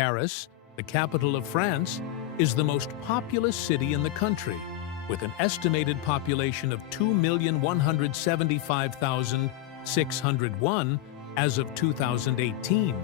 Paris, the capital of France, is the most populous city in the country, with an estimated population of 2,175,601 as of 2018,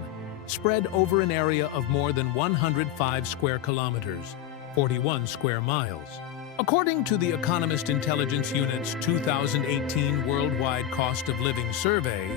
spread over an area of more than 105 square kilometers, 41 square miles. According to the Economist Intelligence Unit's 2018 Worldwide Cost of Living Survey,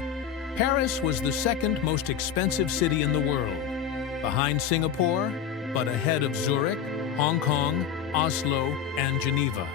Paris was the second most expensive city in the world, behind Singapore, but ahead of Zurich, Hong Kong, Oslo, and Geneva.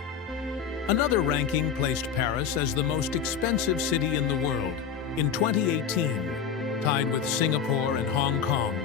Another ranking placed Paris as the most expensive city in the world in 2018, tied with Singapore and Hong Kong.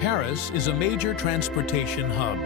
Paris is a major transportation hub,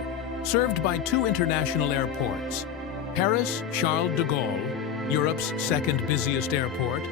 served by two international airports, Paris-Charles de Gaulle, Europe's second busiest airport,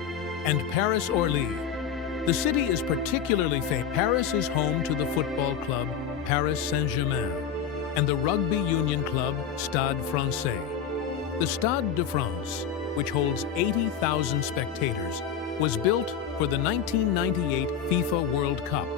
and Paris-Orly. The city is particularly famous. Paris is home to the football club Paris Saint-Germain and the rugby union club Stade Français. The Stade de France, which holds 80,000 spectators, was built for the 1998 FIFA World Cup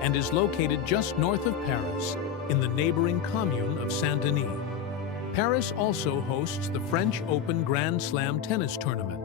and is located just north of Paris in the neighboring commune of Saint-Denis. Paris also hosts the French Open Grand Slam tennis tournament,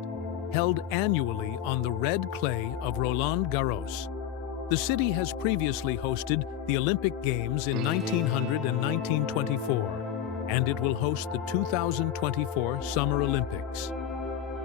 held annually on the red clay of Roland Garros. The city has previously hosted the Olympic Games in 1900 and 1924, and it will host the 2024 Summer Olympics.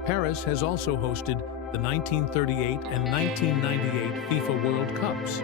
Paris has also hosted the 1938 and 1998 FIFA World Cups,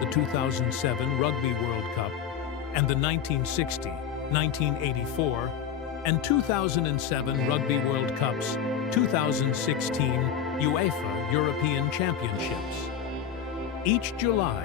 the 2007 Rugby World Cup, and the 1960, 1984, and 2007 Rugby World Cups, 2016 UEFA European Championships. Each July,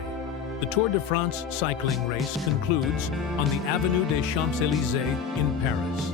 the Tour de France cycling race concludes on the Avenue des Champs-Élysées in Paris.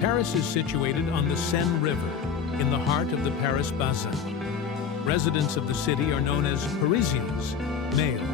Paris is situated on the Seine River, in the heart of the Paris Basin. Residents of the city are known as Parisians, male,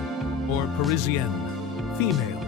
or Parisienne, female.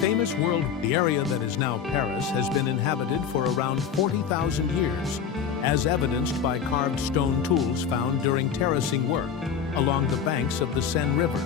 Famous world, the area that is now Paris has been inhabited for around 40,000 years, as evidenced by carved stone tools found during terracing work along the banks of the Seine River.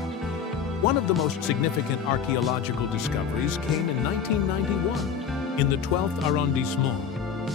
One of the most significant archaeological discoveries came in 1991 in the 12th arrondissement,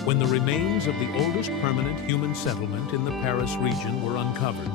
when the remains of the oldest permanent human settlement in the Paris region were uncovered.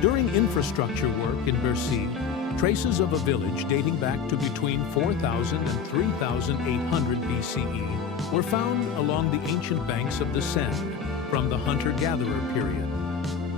During infrastructure work in Bercy, traces of a village dating back to between 4000 and 3800 BCE were found along the ancient banks of the Seine from the hunter-gatherer period.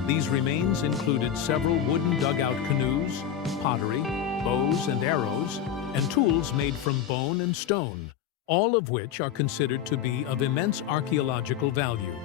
These remains included several wooden dugout canoes, pottery, bows and arrows, and tools made from bone and stone, all of which are considered to be of immense archaeological value.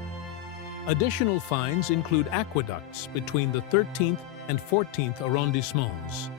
Additional finds include aqueducts between the 13th and 14th arrondissements.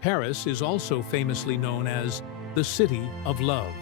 Paris is also famously known as the City of Love.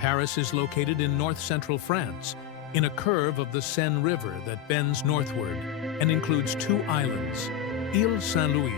Paris is located in north-central France, in a curve of the Seine River that bends northward and includes two islands, Île Saint-Louis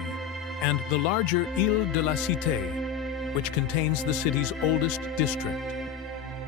and the larger Île de la Cité, which contains the city's oldest district.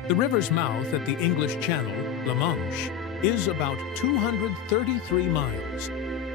The river's mouth at the English Channel, La Manche, is about 233 miles,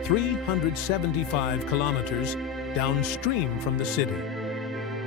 375 kilometers downstream from the city.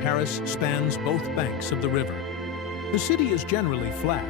Paris spans both banks of the river. The city is generally flat,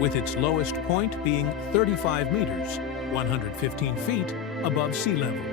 with its lowest point being 35 meters, 115 feet above sea level.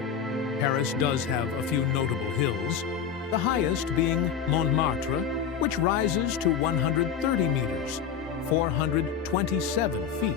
Paris does have a few notable hills, the highest being Montmartre, which rises to 130 meters, 427 feet.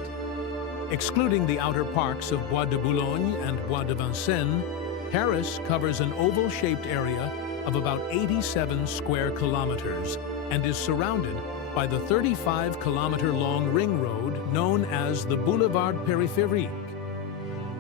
Excluding the outer parks of Bois de Boulogne and Bois de Vincennes, Paris covers an oval-shaped area of about 87 square kilometers and is surrounded by the 35-kilometer-long ring road known as the Boulevard Périphérique.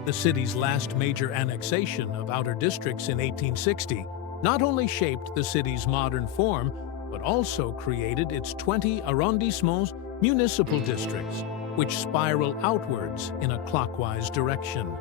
The city's last major annexation of outer districts in 1860 not only shaped the city's modern form, but also created its 20 arrondissements municipal districts, which spiral outwards in a clockwise direction.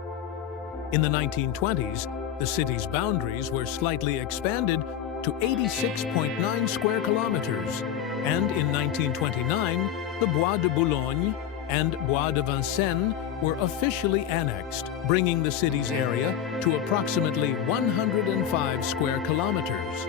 In the 1920s, the city's boundaries were slightly expanded to 86.9 square kilometers, and in 1929, the Bois de Boulogne and Bois de Vincennes were officially annexed, bringing the city's area to approximately 105 square kilometers.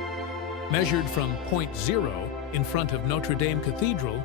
Measured from point zero in front of Notre Dame Cathedral,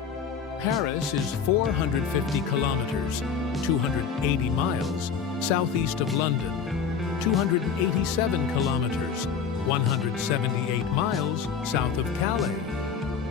Paris is 450 kilometers, 280 miles, southeast of London, 287 kilometers, 178 miles, south of Calais,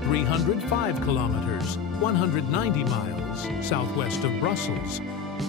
305 kilometers, 190 miles, southwest of Brussels,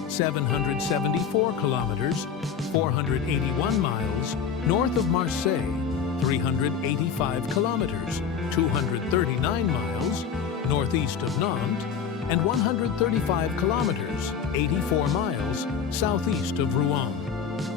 774 kilometers, 481 miles, north of Marseille, 385 kilometers, 239 miles, northeast of Nantes, and 135 kilometers, 84 miles, southeast of Rouen.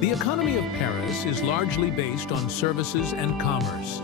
The economy of Paris is largely based on services and commerce.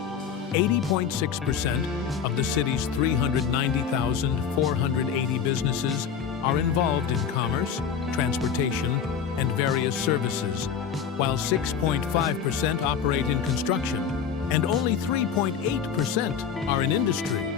80.6% of the city's 390,480 businesses are involved in commerce, transportation, and various services, while 6.5% operate in construction, and only 3.8% are in industry.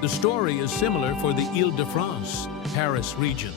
The story is similar for the Île-de-France, Paris region,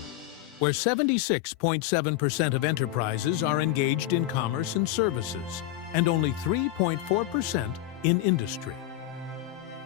where 76.7% of enterprises are engaged in commerce and services, and only 3.4% in industry.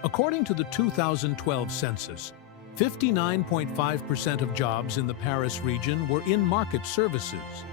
According to the 2012 census, 59.5% of jobs in the Paris region were in market services,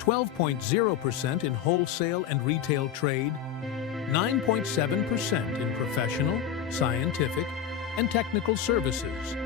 12.0% in wholesale and retail trade, 9.7% in professional, scientific, and technical services,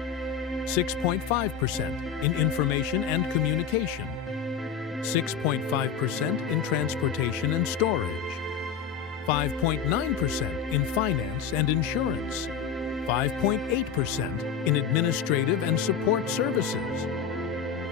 6.5% in information and communication, 6.5% in transportation and storage, 5.9% in finance and insurance, 5.8% in administrative and support services,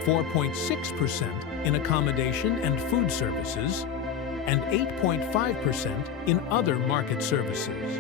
4.6% in accommodation and food services, and 8.5% in other market services.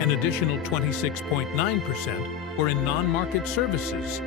An additional 26.9% were in non-market services,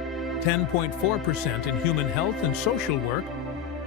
10.4% in human health and social work,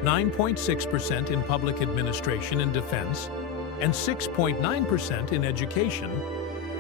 9.6% in public administration and defense, and 6.9% in education,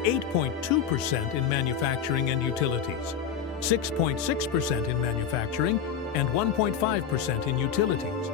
8.2% in manufacturing and utilities, 6.6% in manufacturing, and 1.5% in utilities,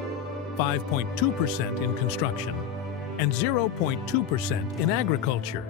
5.2% in construction, and 0.2% in agriculture.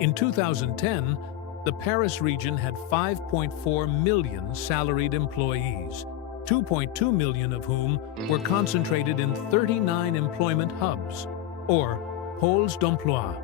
In 2010, the Paris region had 5.4 million salaried employees, 2.2 million of whom were concentrated in 39 employment hubs, or pôles d'emploi.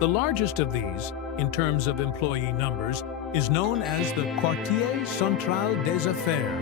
The largest of these, in terms of employee numbers, is known as the Quartier Central des Affaires,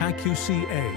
QCA,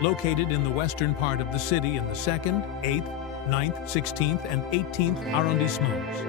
located in the western part of the city in the 2nd, 8th, 9th, 16th, and 18th arrondissements.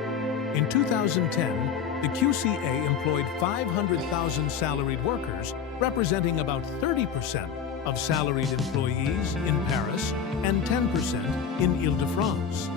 In 2010, the QCA employed 500,000 salaried workers, representing about 30% of salaried employees in Paris and 10% in Île-de-France.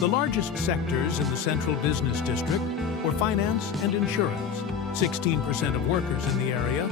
The largest sectors in the central business district were finance and insurance, 16% of workers in the area,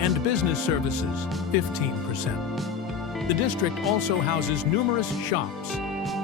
and business services, 15%. The district also houses numerous shops,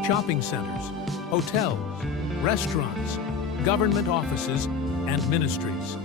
shopping centers, hotels, restaurants, government offices, and ministries.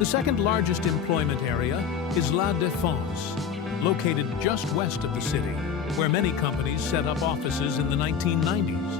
The second largest employment area is La Défense, located just west of the city, where many companies set up offices in the 1990s.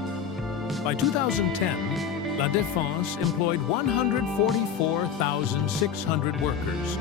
By 2010, La Défense employed 144,600 workers,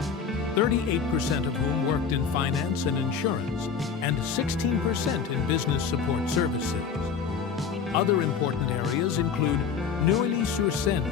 38% of whom worked in finance and insurance, and 16% in business support services. Other important areas include Neuilly-sur-Seine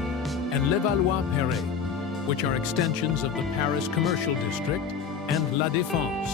and Levallois-Perret, which are extensions of the Paris Commercial District, and La Défense.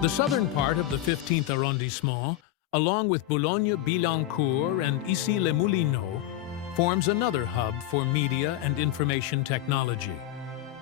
The southern part of the 15th arrondissement, along with Boulogne-Billancourt and Issy-les-Moulineaux, forms another hub for media and information technology.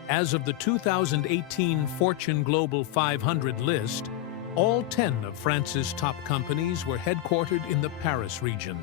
As of the 2018 Fortune Global 500 list, all 10 of France's top companies were headquartered in the Paris region,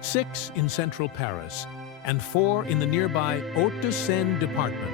6 in central Paris, and 4 in the nearby Hauts-de-Seine department,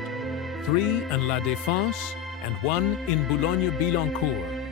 3 in La Défense, and 1 in Boulogne-Billancourt.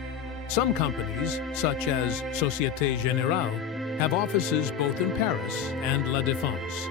Some companies, such as Société Générale, have offices both in Paris and La Défense.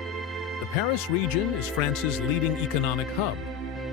The Paris region is France's leading economic hub,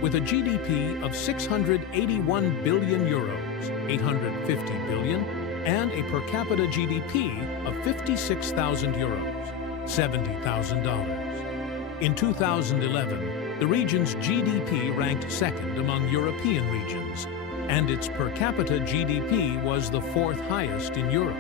with a GDP of 681 billion euros, 850 billion, and a per capita GDP of 56,000 euros. $70,000. In 2011, the region's GDP ranked second among European regions, and its per capita GDP was the fourth highest in Europe.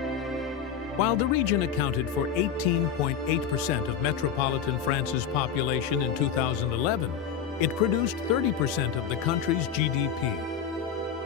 While the region accounted for 18.8% of metropolitan France's population in 2011, it produced 30% of the country's GDP.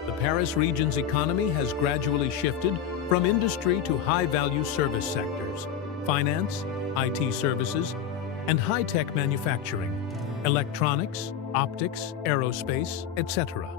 The Paris region's economy has gradually shifted from industry to high-value service sectors, finance, IT services, and high-tech manufacturing, electronics, optics, aerospace, etc.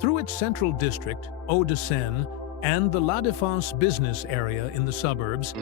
Through its central district, Hauts-de-Seine, and the La Défense business area in the suburbs,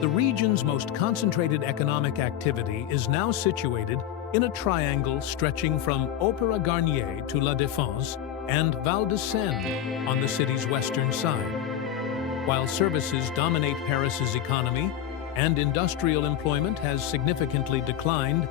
the region's most concentrated economic activity is now situated in a triangle stretching from Opéra Garnier to La Défense and Val-de-Seine on the city's western side. While services dominate Paris's economy and industrial employment has significantly declined,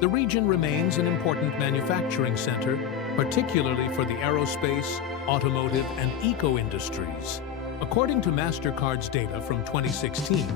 the region remains an important manufacturing center, particularly for the aerospace, automotive, and eco-industries. According to MasterCard's data from 2016,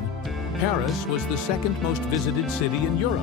Paris was the second most visited city in Europe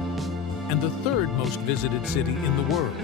and the third most visited city in the world,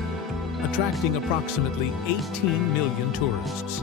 attracting approximately 18 million tourists.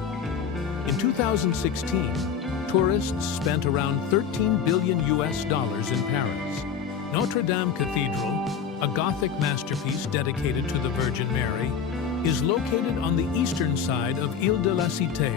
In 2016, tourists spent around $13 billion in Paris. Notre Dame Cathedral, a Gothic masterpiece dedicated to the Virgin Mary, is located on the eastern side of Île de la Cité,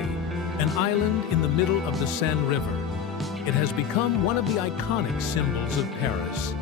an island in the middle of the Seine River. It has become one of the iconic symbols of Paris.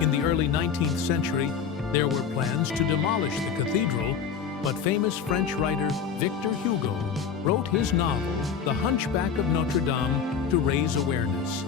In the early 19th century, there were plans to demolish the cathedral, but famous French writer Victor Hugo wrote his novel, The Hunchback of Notre Dame, to raise awareness.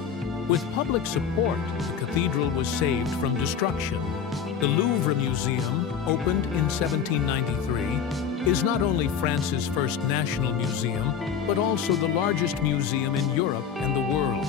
With public support, the cathedral was saved from destruction. The Louvre Museum, opened in 1793, is not only France's first national museum, but also the largest museum in Europe and the world.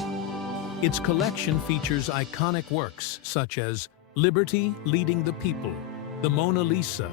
Its collection features iconic works such as Liberty Leading the People, the Mona Lisa,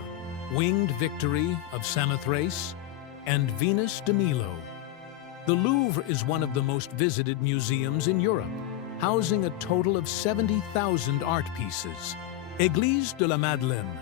Winged Victory of Samothrace, and Venus de Milo. The Louvre is one of the most visited museums in Europe, housing a total of 70,000 art pieces. Église de la Madeleine.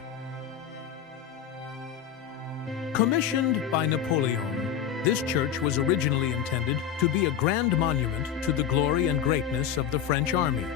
Commissioned by Napoleon, this church was originally intended to be a grand monument to the glory and greatness of the French army.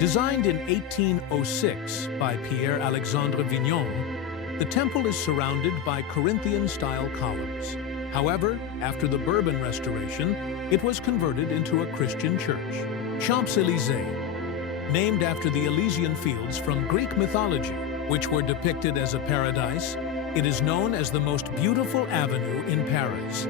Designed in 1806 by Pierre-Alexandre Vignon, the temple is surrounded by Corinthian-style columns. However, after the Bourbon Restoration, it was converted into a Christian church. Champs-Élysées, named after the Elysian fields from Greek mythology, which were depicted as a paradise, it is known as the most beautiful avenue in Paris.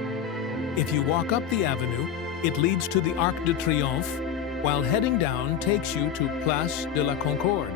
If you walk up the avenue, it leads to the Arc de Triomphe, while heading down takes you to Place de la Concorde.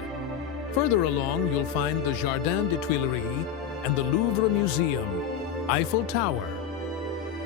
Further along, you'll find the Jardin des Tuileries and the Louvre Museum, Eiffel Tower.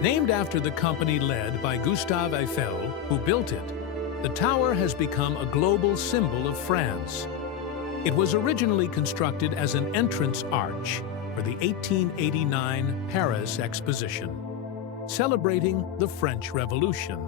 Named after the company led by Gustave Eiffel, who built it, the tower has become a global symbol of France. It was originally constructed as an entrance arch for the 1889 Paris Exposition, celebrating the French Revolution.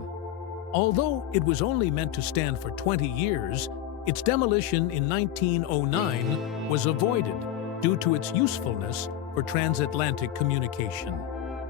Although it was only meant to stand for 20 years, its demolition in 1909 was avoided due to its usefulness for transatlantic communication.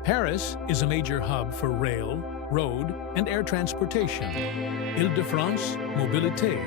Paris is a major hub for rail, road, and air transportation. Île-de-France Mobilité,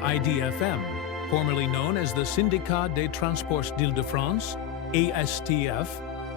IDFM, formerly known as the Syndicat des Transports d'Île-de-France, ASTF,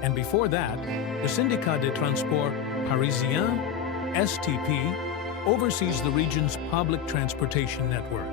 and before that, the Syndicat des Transports Parisiens, STP, oversees the region's public transportation network.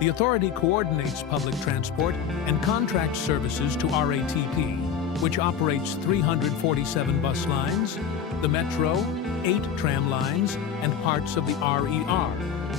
The authority coordinates public transport and contracts services to RATP, which operates 347 bus lines, the metro, 8 tram lines, and parts of the RER,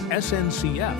SNCF,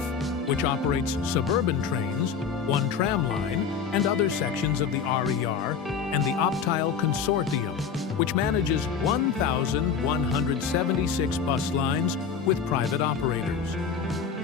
which operates suburban trains, 1 tram line, and other sections of the RER, and the Optile Consortium, which manages 1,176 bus lines with private operators.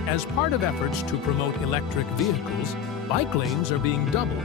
As part of efforts to promote electric vehicles, bike lanes are being doubled,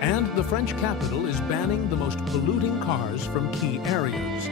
and the French capital is banning the most polluting cars from key areas.